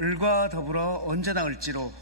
을과 더불어 언제나 을지로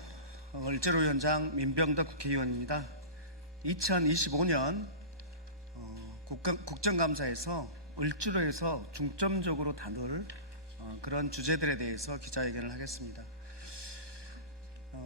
위원장 민병덕 국회의원입니다. 2025년 국정감사에서 을지로에서 중점적으로 다룰 그런 주제들에 대해서 기자회견을 하겠습니다.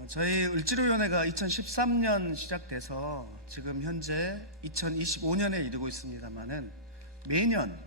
저희 을지로위원회가 2013년 시작돼서 지금 현재 2025년에 이르고 있습니다만은 매년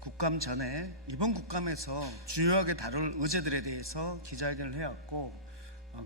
국감 전에 이번 국감에서 주요하게 다룰 의제들에 대해서 기자회견을 해왔고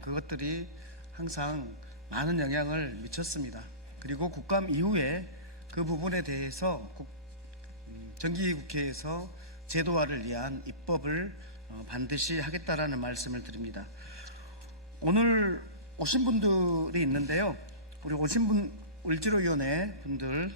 그것들이 항상 많은 영향을 미쳤습니다. 그리고 국감 이후에 그 부분에 대해서 정기국회에서 제도화를 위한 입법을 반드시 하겠다라는 말씀을 드립니다. 오늘 오신 분들이 있는데요. 우리 오신 분 을지로위원회 분들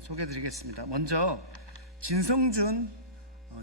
소개해드리겠습니다. 먼저 진성준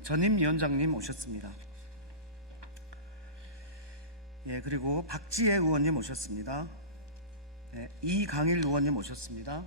전임위원장님 오셨습니다. 그리고 박지혜 의원님 오셨습니다. 이강일 의원님 오셨습니다.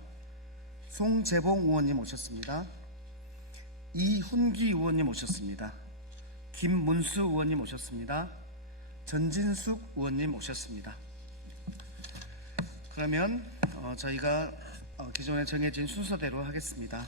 송재봉 의원님 오셨습니다. 이훈기 의원님 오셨습니다. 김문수 의원님 오셨습니다. 전진숙 의원님 오셨습니다. 그러면 저희가 기존에 정해진 순서대로 하겠습니다.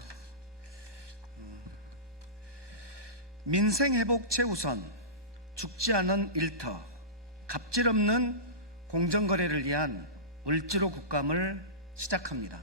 민생회복 최우선, 죽지 않은 일터, 갑질 없는 공정거래를 위한 을지로 국감을 시작합니다.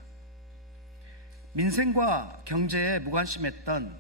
민생과 경제에 무관심했던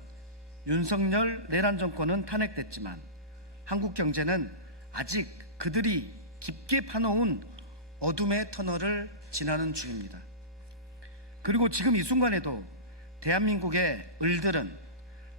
윤석열 내란 정권은 탄핵됐지만 한국 경제는 아직 그들이 깊게 파놓은 어둠의 터널을 지나는 중입니다. 그리고 지금 이 순간에도 대한민국의 을들은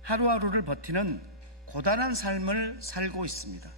하루하루를 버티는 고단한 삶을 살고 있습니다.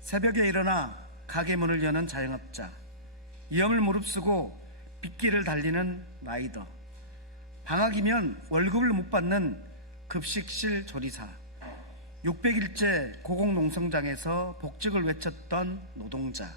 새벽에 일어나 가게 문을 여는 자영업자, 위험을 무릅쓰고 빗길을 달리는 라이더, 방학이면 월급을 못 받는 급식실 조리사, 600일째 고공농성장에서 복직을 외쳤던 노동자,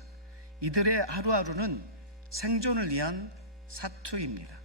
이들의 하루하루는 생존을 위한 사투입니다.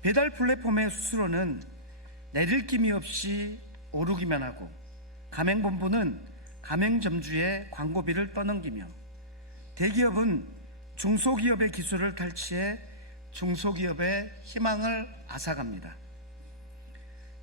배달 플랫폼의 수수료는 내릴 김이 없이 오르기만 하고 가맹본부는 가맹점주의 광고비를 떠넘기며 대기업은 중소기업의 기술을 탈취해 중소기업의 희망을 앗아갑니다.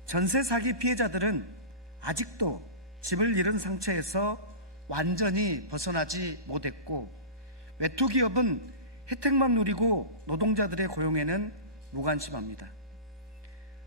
전세 사기 피해자들은 아직도 집을 잃은 상처에서 완전히 벗어나지 못했고 외투기업은 혜택만 누리고 노동자들의 고용에는 무관심합니다.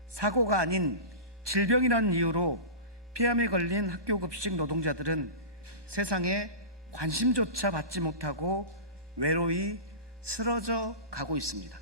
사고가 아닌 질병이라는 이유로 폐암에 걸린 학교급식 노동자들은 세상에 관심조차 받지 못하고 외로이 쓰러져 가고 있습니다.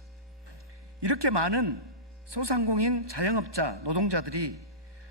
이렇게 많은 소상공인 자영업자 노동자들이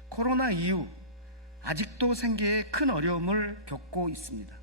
코로나 이후 아직도 생계에 큰 어려움을 겪고 있습니다.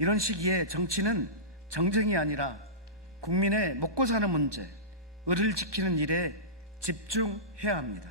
이런 시기에 정치는 정쟁이 아니라 국민의 먹고 사는 문제, 을을 지키는 일에 집중해야 합니다.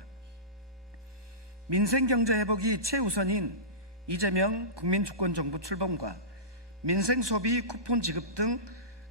민생경제 회복이 최우선인 이재명 국민주권정부 출범과 민생소비 쿠폰 지급 등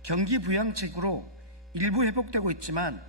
경기 부양책으로 일부 회복되고 있지만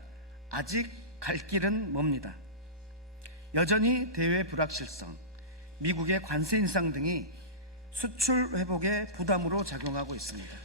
아직 갈 길은 멉니다. 여전히 대외 불확실성, 미국의 관세 인상 등이 수출 회복에 부담으로 작용하고 있습니다.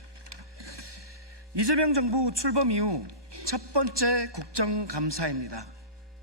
이재명 정부 출범 이후 첫 번째 국정감사입니다.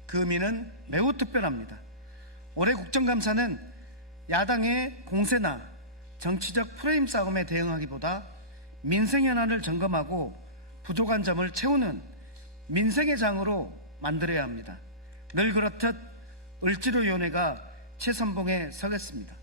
그 의미는 매우 특별합니다. 올해 국정감사는 야당의 공세나 정치적 프레임 싸움에 대응하기보다 민생 현안을 점검하고 부족한 점을 채우는 민생의 장으로 만들어야 합니다. 늘 그렇듯 을지로위원회가 최선봉에 서겠습니다.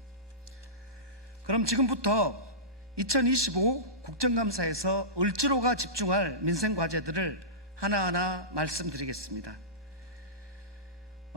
그럼 지금부터 2025 국정감사에서 을지로가 집중할 민생 과제들을 하나하나 말씀드리겠습니다.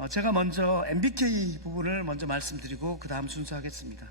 제가 먼저 MBK 부분을 먼저 말씀드리고 그 다음 순서하겠습니다.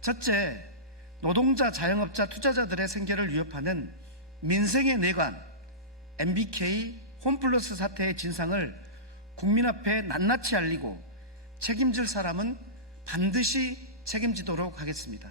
첫째, 노동자, 자영업자, 투자자들의 생계를 위협하는 민생의 내관 MBK 홈플러스 사태의 진상을 국민 앞에 낱낱이 알리고 책임질 사람은 반드시 책임지도록 하겠습니다.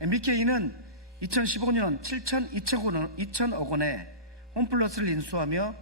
MBK는 2015년 7,200억 원의 홈플러스를 인수하며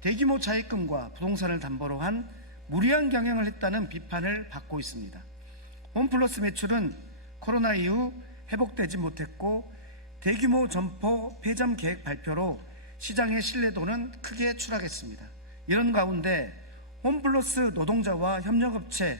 대규모 차입금과 부동산을 담보로 한 무리한 경영을 했다는 비판을 받고 있습니다. 홈플러스 매출은 코로나 이후 회복되지 못했고 대규모 점포 폐점 계획 발표로 시장의 신뢰도는 크게 추락했습니다. 이런 가운데 홈플러스 노동자와 협력업체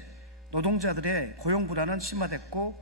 노동자들의 고용 불안은 심화됐고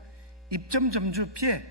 입점 점주 피해,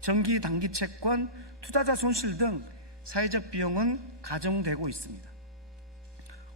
정기 단기 채권, 투자자 손실 등 사회적 비용은 가중되고 있습니다.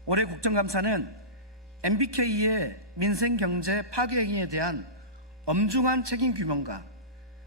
올해 국정감사는 MBK의 민생경제 파괴 행위에 대한 엄중한 책임 규명과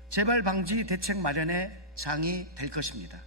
재발 방지 대책 마련에 장이 될 것입니다.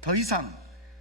더 이상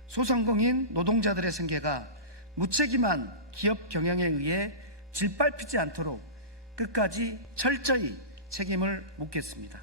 소상공인 노동자들의 생계가 무책임한 기업 경영에 의해 짓밟히지 않도록 끝까지 철저히 책임을 묻겠습니다.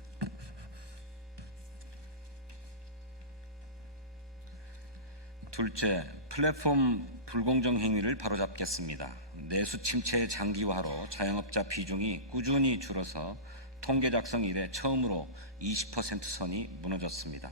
둘째, 플랫폼 불공정 행위를 바로잡겠습니다. 내수 침체의 장기화로 자영업자 비중이 꾸준히 줄어서 통계 작성 이래 처음으로 20% 선이 무너졌습니다.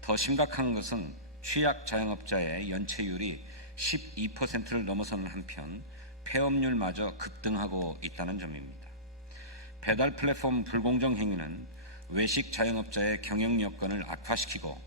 더 심각한 것은 취약 자영업자의 연체율이 12%를 넘어서는 한편 폐업률마저 급등하고 있다는 점입니다. 배달 플랫폼 불공정 행위는 외식 자영업자의 경영 여건을 악화시키고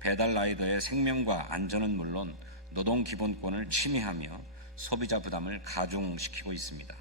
배달 라이더의 생명과 안전은 물론 노동 기본권을 침해하며 소비자 부담을 가중시키고 있습니다.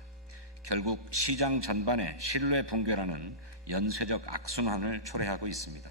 결국 시장 전반의 신뢰 붕괴라는 연쇄적 악순환을 초래하고 있습니다.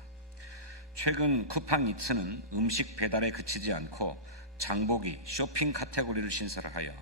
최근 쿠팡이츠는 음식 배달에 그치지 않고 장보기, 쇼핑 카테고리를 신설하여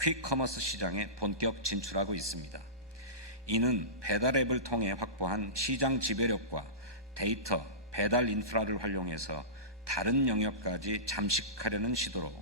퀵커머스 시장에 본격 진출하고 있습니다. 이는 배달 앱을 통해 확보한 시장 지배력과 데이터, 배달 인프라를 활용해서 다른 영역까지 잠식하려는 시도로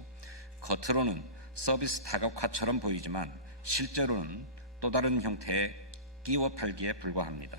겉으로는 서비스 다각화처럼 보이지만 실제로는 또 다른 형태의 끼워 팔기에 불과합니다.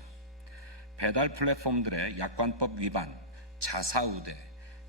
배달 플랫폼들의 약관법 위반, 자사우대,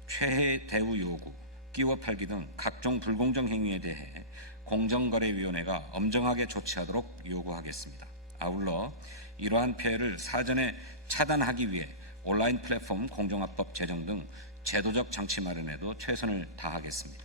최해 대우 요구, 끼워 팔기 등 각종 불공정 행위에 대해 공정거래위원회가 엄정하게 조치하도록 요구하겠습니다. 아울러 이러한 피해를 사전에 차단하기 위해 온라인 플랫폼 공정화법 제정 등 제도적 장치 마련에도 최선을 다하겠습니다.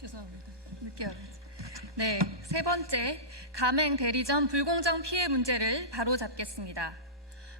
죄송합니다. 늦게 알았죠. 네, 세 번째, 가맹 대리점 불공정 피해 문제를 바로잡겠습니다.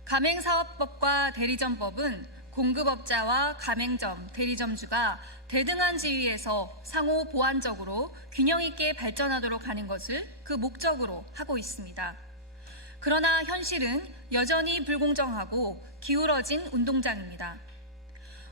가맹사업법과 대리점법은 공급업자와 가맹점, 대리점주가 대등한 지위에서 상호 보완적으로 균형 있게 발전하도록 하는 것을 그 목적으로 하고 있습니다. 그러나 현실은 여전히 불공정하고 기울어진 운동장입니다.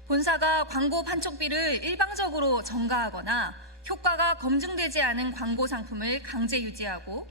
본사가 광고 판촉비를 일방적으로 전가하거나 효과가 검증되지 않은 광고 상품을 강제 유지하고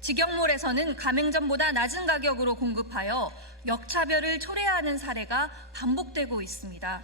직영몰에서는 가맹점보다 낮은 가격으로 공급하여 역차별을 초래하는 사례가 반복되고 있습니다.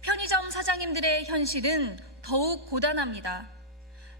편의점 사장님들의 현실은 더욱 고단합니다.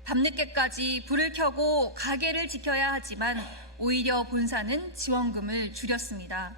밤늦게까지 불을 켜고 가게를 지켜야 하지만 오히려 본사는 지원금을 줄였습니다.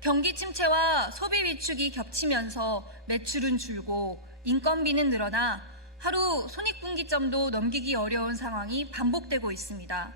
경기 침체와 소비 위축이 겹치면서 매출은 줄고 인건비는 늘어나 하루 손익분기점도 넘기기 어려운 상황이 반복되고 있습니다.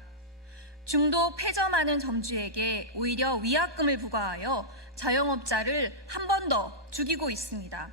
중도 폐점하는 점주에게 오히려 위약금을 부과하여 자영업자를 한 번 더 죽이고 있습니다.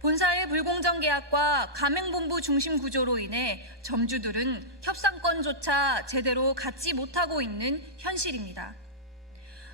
본사의 불공정 계약과 가맹본부 중심 구조로 인해 점주들은 협상권조차 제대로 갖지 못하고 있는 현실입니다.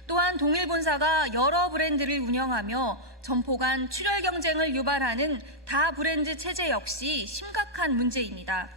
또한 동일 본사가 여러 브랜드를 운영하며 점포 간 출혈 경쟁을 유발하는 다 브랜드 체제 역시 심각한 문제입니다.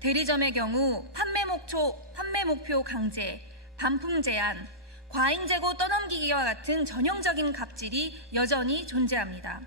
대리점의 경우 판매 목표 강제, 반품 제한, 과잉 재고 떠넘기기와 같은 전형적인 갑질이 여전히 존재합니다.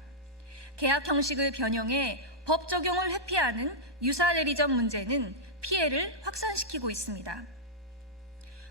계약 형식을 변형해 법 적용을 회피하는 유사 대리점 문제는 피해를 확산시키고 있습니다.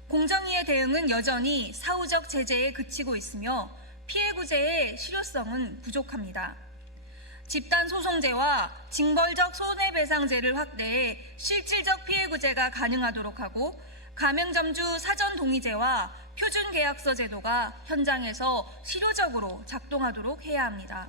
공정위의 대응은 여전히 사후적 제재에 그치고 있으며 피해 구제의 실효성은 부족합니다. 집단소송제와 징벌적 손해배상제를 확대해 실질적 피해 구제가 가능하도록 하고 가맹점주 사전동의제와 표준계약서 제도가 현장에서 실효적으로 작동하도록 해야 합니다.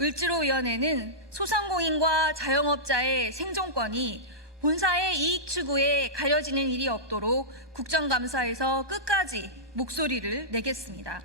을지로위원회는 소상공인과 자영업자의 생존권이 본사의 이익 추구에 가려지는 일이 없도록 국정감사에서 끝까지 목소리를 내겠습니다.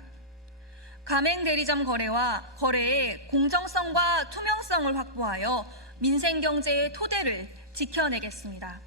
가맹 대리점 거래와 거래의 공정성과 투명성을 확보하여 민생 경제의 토대를 지켜내겠습니다.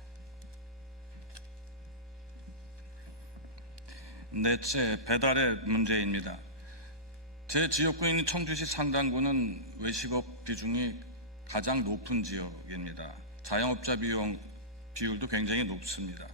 넷째, 배달의 문제입니다. 제 지역구에 있는 청주시 상당구는 외식업 비중이 가장 높은 지역입니다. 자영업자 비율도 굉장히 높습니다.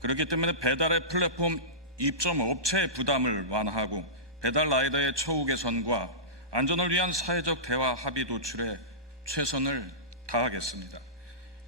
그렇기 때문에 배달의 플랫폼 입점 업체의 부담을 완화하고 배달 라이더의 처우 개선과 안전을 위한 사회적 대화 합의 도출에 최선을 다하겠습니다.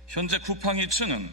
현재 쿠팡이츠는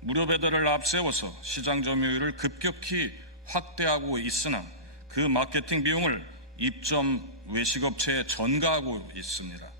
무료 배달을 앞세워서 시장 점유율을 급격히 확대하고 있으나 그 마케팅 비용을 입점 외식업체에 전가하고 있습니다.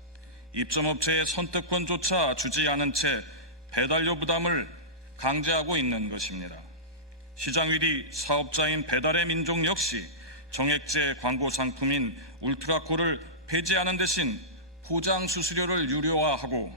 입점업체의 선택권조차 주지 않은 채 배달료 부담을 강제하고 있는 것입니다. 시장 1위 사업자인 배달의 민족 역시 정액제 광고 상품인 울트라콜을 폐지하는 대신 포장 수수료를 유료화하고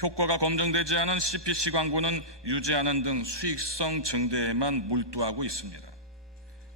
효과가 검증되지 않은 CPC 광고는 유지하는 등 수익성 증대에만 몰두하고 있습니다.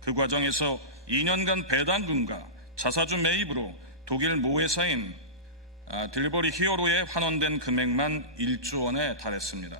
그 과정에서 2년간 배당금과 자사주 매입으로 독일 모회사인 딜버리 히어로에 환원된 금액만 1조 원에 달했습니다.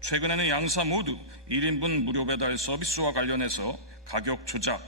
최근에는 양사 모두 1인분 무료 배달 서비스와 관련해서 가격 조작,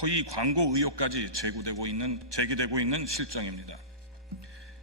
허위 광고 의혹까지 제기되고 있는 실정입니다.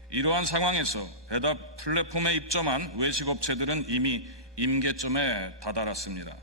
이러한 상황에서 배달 플랫폼에 입점한 외식업체들은 이미 임계점에 다다랐습니다.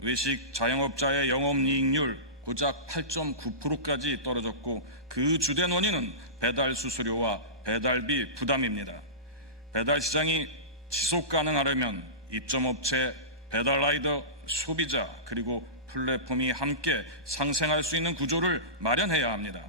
외식 자영업자의 영업이익률 고작 8.9%까지 떨어졌고 그 주된 원인은 배달 수수료와 배달비 부담입니다. 배달 시장이 지속 가능하려면 입점업체, 배달라이더, 소비자 그리고 플랫폼이 함께 상생할 수 있는 구조를 마련해야 합니다.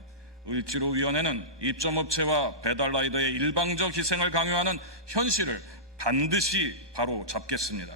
을지로위원회는 입점업체와 배달라이더의 일방적 희생을 강요하는 현실을 반드시 바로 잡겠습니다.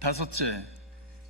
다섯째,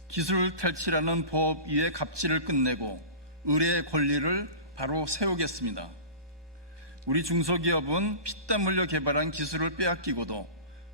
기술 탈취라는 법 위의 갑질을 끝내고 의뢰의 권리를 바로 세우겠습니다. 우리 중소기업은 피땀 흘려 개발한 기술을 빼앗기고도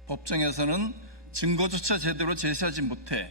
법정에서는 증거조차 제대로 제시하지 못해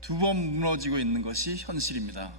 두 번 무너지고 있는 것이 현실입니다.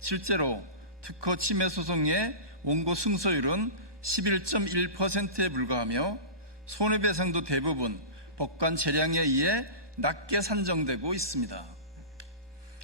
실제로 특허 침해 소송의 원고 승소율은 11.1%에 불과하며 손해배상도 대부분 법관 재량에 의해 낮게 산정되고 있습니다.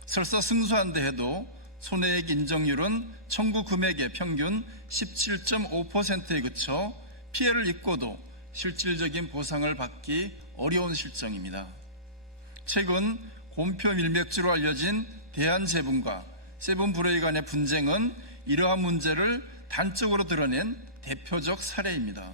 설사 승소한다 해도 손해액 인정률은 청구 금액의 평균 17.5%에 그쳐 피해를 입고도 실질적인 보상을 받기 어려운 실정입니다. 최근 곰표 밀맥주로 알려진 대한제분과 세븐브레이 간의 분쟁은 이러한 문제를 단적으로 드러낸 대표적 사례입니다.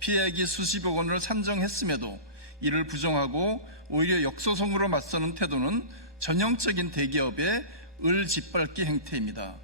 피해액이 수십억 원을 산정했음에도 이를 부정하고 오히려 역소송으로 맞서는 태도는 전형적인 대기업의 을짓밟기 행태입니다.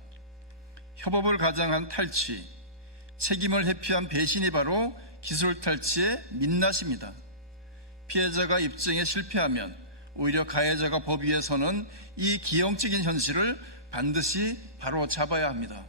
협업을 가장한 탈취, 책임을 회피한 배신이 바로 기술 탈취의 민낯입니다. 피해자가 입증에 실패하면 오히려 가해자가 법 위에 서는 이 기형적인 현실을 반드시 바로잡아야 합니다.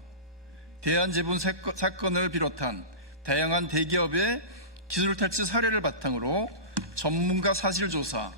대한제분 사건을 비롯한 다양한 대기업의 기술 탈취 사례를 바탕으로 전문가 사실조사,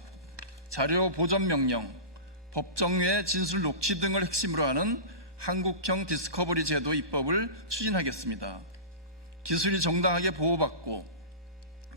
자료 보전 명령, 법정외 진술 녹취 등을 핵심으로 하는 한국형 디스커버리 제도 입법을 추진하겠습니다. 기술이 정당하게 보호받고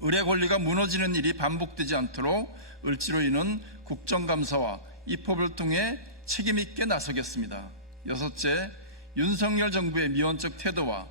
의뢰 권리가 무너지는 일이 반복되지 않도록 을지로이는 국정감사와 입법을 통해 책임있게 나서겠습니다. 여섯째, 윤석열 정부의 미온적 태도와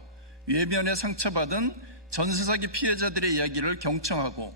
외면에 상처받은 전세사기 피해자들의 이야기를 경청하고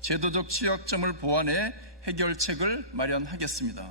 제도적 취약점을 보완해 해결책을 마련하겠습니다.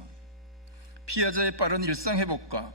피해자의 빠른 일상회복과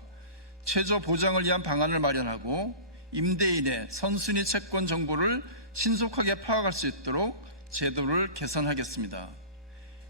최저 보장을 위한 방안을 마련하고 임대인의 선순위 채권 정보를 신속하게 파악할 수 있도록 제도를 개선하겠습니다.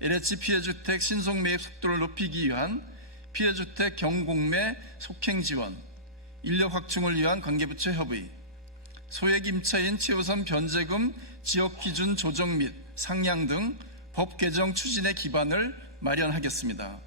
LH 피해주택 신속 매입 속도를 높이기 위한 피해주택 경공매 속행 지원, 인력 확충을 위한 관계부처 협의, 소액 임차인 최우선 변제금 지역 기준 조정 및 상향 등 법 개정 추진의 기반을 마련하겠습니다.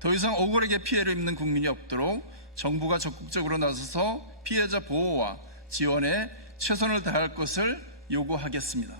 더 이상 억울하게 피해를 입는 국민이 없도록 정부가 적극적으로 나서서 피해자 보호와 지원에 최선을 다할 것을 요구하겠습니다.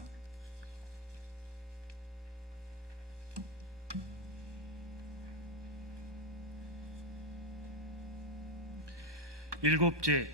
일곱째,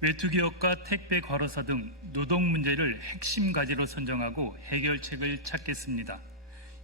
외투기업과 택배 과로사 등 노동 문제를 핵심 과제로 선정하고 해결책을 찾겠습니다.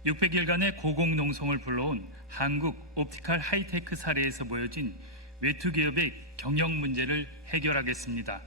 600일간의 고공농성을 불러온 한국 옵티컬 하이테크 사례에서 보여진 외투기업의 경영 문제를 해결하겠습니다.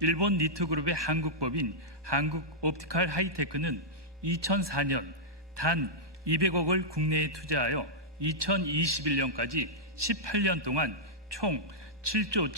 일본 니트그룹의 한국법인 한국 옵티컬 하이테크는 2004년 단 200억을 국내에 투자하여 2021년까지 18년 동안 총 7조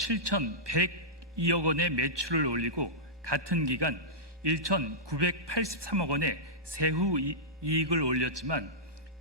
7,102억 원의 매출을 올리고 같은 기간 1,983억 원의 세후 이익을 올렸지만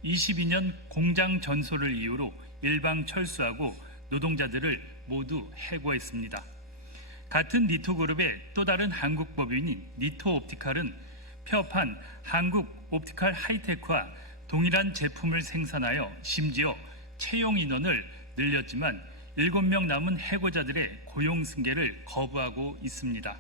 22년 공장 전소를 이유로 일방 철수하고 노동자들을 모두 해고했습니다. 같은 니토그룹의 또 다른 한국 법인인 니토옵티칼은 폐업한 한국 옵티칼 하이테크와 동일한 제품을 생산하여 심지어 채용 인원을 늘렸지만 7명 남은 해고자들의 고용 승계를 거부하고 있습니다.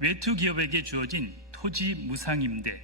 외투 기업에게 주어진 토지 무상임대,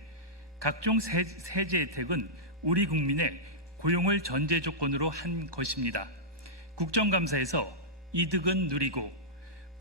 각종 세제 혜택은 우리 국민의 고용을 전제 조건으로 한 것입니다. 국정감사에서 이득은 누리고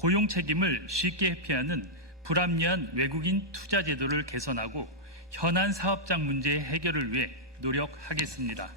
고용 책임을 쉽게 회피하는 불합리한 외국인 투자 제도를 개선하고 현안 사업장 문제의 해결을 위해 노력하겠습니다.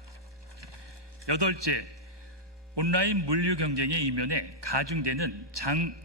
여덟째, 온라인 물류 경쟁의 이면에 가중되는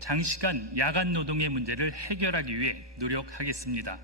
장시간 야간 노동의 문제를 해결하기 위해 노력하겠습니다.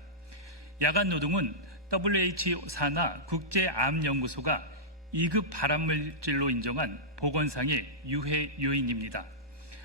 야간 노동은 WHO 산하 국제암연구소가 2급 발암물질로 인정한 보건상의 유해 요인입니다.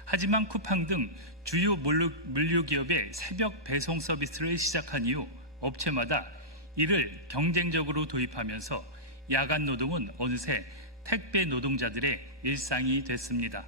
하지만 쿠팡 등 주요 물류 기업의 새벽 배송 서비스를 시작한 이후 업체마다 이를 경쟁적으로 도입하면서 야간 노동은 어느새 택배 노동자들의 일상이 됐습니다.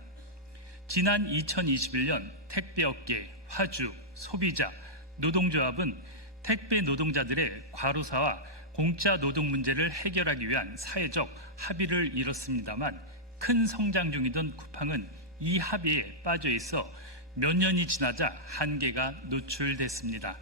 지난 2021년 택배업계, 화주, 소비자, 노동조합은 택배 노동자들의 과로사와 공짜 노동 문제를 해결하기 위한 사회적 합의를 이뤘습니다만 큰 성장 중이던 쿠팡은 이 합의에 빠져 있어 몇 년이 지나자 한계가 노출됐습니다.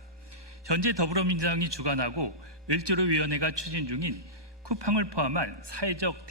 현재 더불어민주당이 주관하고 을지로위원회가 추진 중인 쿠팡을 포함한 사회적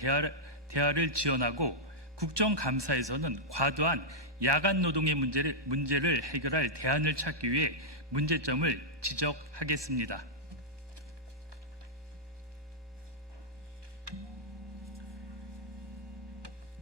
대화를 지원하고 국정감사에서는 과도한 야간 노동의 문제를 해결할 대안을 찾기 위해 문제점을 지적하겠습니다.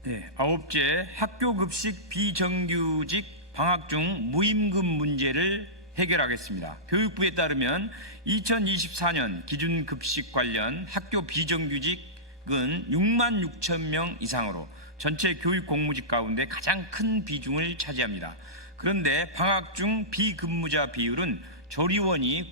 네, 아홉째, 학교 급식 비정규직 방학 중 무임금 문제를 해결하겠습니다. 교육부에 따르면 2024년 기준 급식 관련 학교 비정규직은 6만 6천 명 이상으로 전체 교육 공무직 가운데 가장 큰 비중을 차지합니다. 그런데 방학 중 비근무자 비율은 조리원이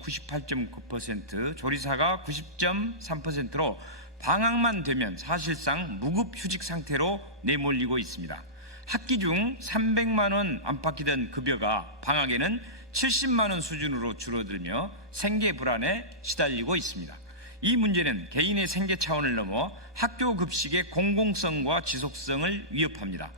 98.9%, 조리사가 90.3%로 방학만 되면 사실상 무급휴직 상태로 내몰리고 있습니다. 학기 중 300만 원 안팎이던 급여가 방학에는 70만 원 수준으로 줄어들며 생계 불안에 시달리고 있습니다. 이 문제는 개인의 생계 차원을 넘어 학교 급식의 공공성과 지속성을 위협합니다.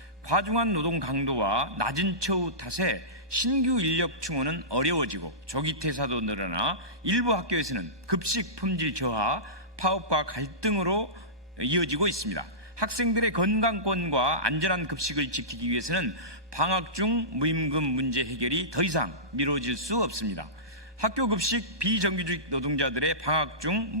과중한 노동 강도와 낮은 처우 탓에 신규 인력 충원은 어려워지고 조기 퇴사도 늘어나 일부 학교에서는 급식 품질 저하, 파업과 갈등으로 이어지고 있습니다. 학생들의 건강권과 안전한 급식을 지키기 위해서는 방학 중 무임금 문제 해결이 더 이상 미뤄질 수 없습니다. 학교 급식 비정규직 노동자들의 방학 중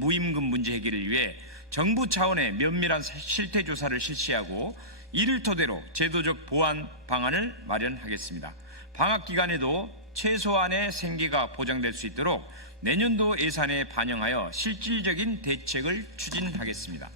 무임금 문제 해결을 위해 정부 차원의 면밀한 실태 조사를 실시하고 이를 토대로 제도적 보완 방안을 마련하겠습니다. 방학 기간에도 최소한의 생계가 보장될 수 있도록 내년도 예산에 반영하여 실질적인 대책을 추진하겠습니다.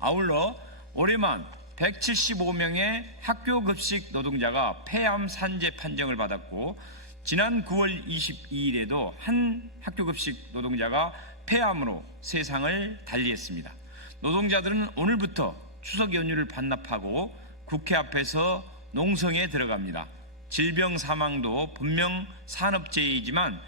아울러 올해만 175명의 학교 급식 노동자가 폐암 산재 판정을 받았고 지난 9월 22일에도 한 학교 급식 노동자가 폐암으로 세상을 달리했습니다. 노동자들은 오늘부터 추석 연휴를 반납하고 국회 앞에서 농성에 들어갑니다. 질병 사망도 분명 산업재해이지만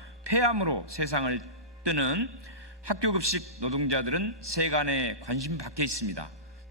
폐암으로 세상을 뜨는 학교 급식 노동자들은 세간에 관심 밖에 있습니다.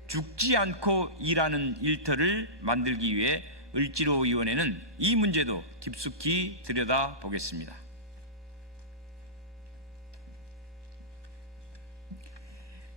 죽지 않고 일하는 일터를 만들기 위해 을지로위원회는 이 문제도 깊숙이 들여다보겠습니다.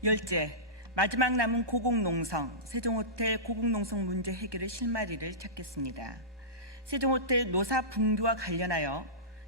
열째, 마지막 남은 고공농성, 세종호텔 고공농성 문제 해결의 실마리를 찾겠습니다. 세종호텔 노사 붕괴와 관련하여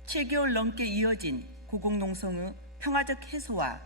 7개월 넘게 이어진 고공농성의 평화적 해소와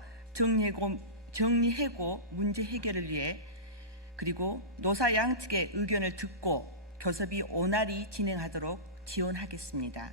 정리해고 문제 해결을 위해 그리고 노사 양측의 의견을 듣고 교섭이 원활히 진행하도록 지원하겠습니다.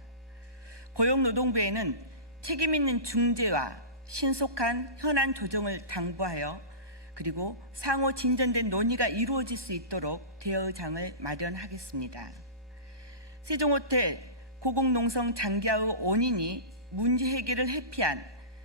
고용노동부에는 책임 있는 중재와 신속한 현안 조정을 당부하여 그리고 상호 진전된 논의가 이루어질 수 있도록 대여장을 마련하겠습니다. 세종호텔 고공농성 장기화의 원인이 문제 해결을 회피한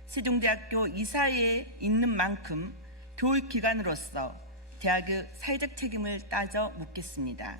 세종대학교 이사회에 있는 만큼 교육기관으로서 대학의 사회적 책임을 따져 묻겠습니다.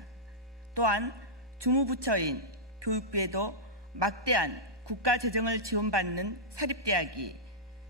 또한 주무부처인 교육부에도 막대한 국가재정을 지원받는 사립대학이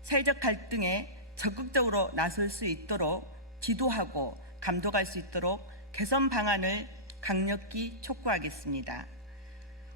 사회적 갈등에 적극적으로 나설 수 있도록 지도하고 감독할 수 있도록 개선 방안을 강력히 촉구하겠습니다.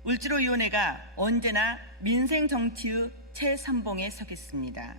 을지로위원회가 언제나 민생 정치의 최선봉에 서겠습니다.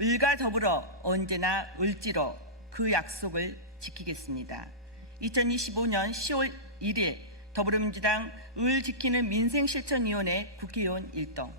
을과 더불어 언제나 을지로 그 약속을 지키겠습니다. 2025년 10월 1일 더불어민주당 을 지키는 민생실천위원회 국회의원 일동